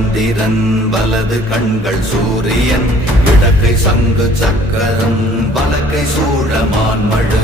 சந்திரன் வலது கண்கள் சூரியன் இடக்கை சங்கு சக்கரம் வலக்கை சூழமான்மழு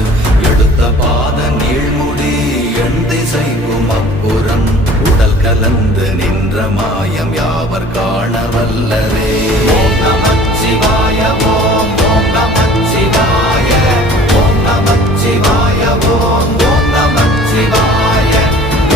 எடுத்த பாத நீழ்முடி எண் திசைக்கும் அப்புறம் உடல் கலந்து நின்ற மாயம் யாவர் காண வல்லரே. ஓம் நமச்சிவாய ஓம் ஓம் நமச்சிவாய ஓம் நமச்சிவாய ஓம் ஓம் நமச்சிவாய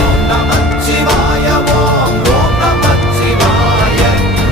ஓம் நமச்சிவாய ஓம் ஓம் நமச்சிவாய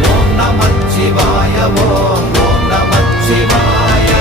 ஓம் நமச்சிவாய ஓம் ஓம் நமச்சிவாய.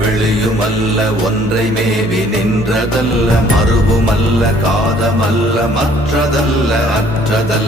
வெளியுமல்ல ஒன்றை மேவி நின்றதல்ல மறுவுமல்ல காதமல்ல மற்றதல்ல அற்றதல்ல